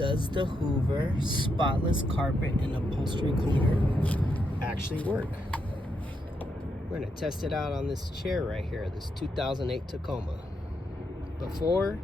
Does the Hoover spotless carpet and upholstery cleaner actually work? We're going to test it out on this chair right here, this 2008 Tacoma. Before,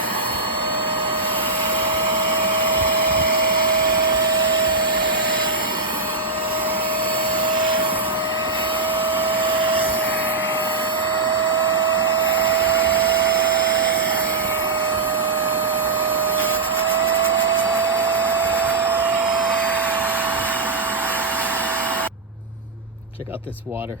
check out this water.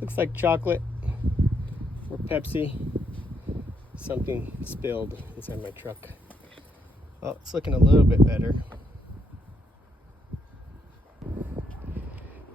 Looks like chocolate or Pepsi. Something spilled inside my truck. Oh, it's looking a little bit better.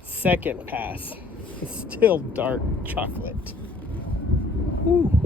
Second pass. It's still dark chocolate. Whew.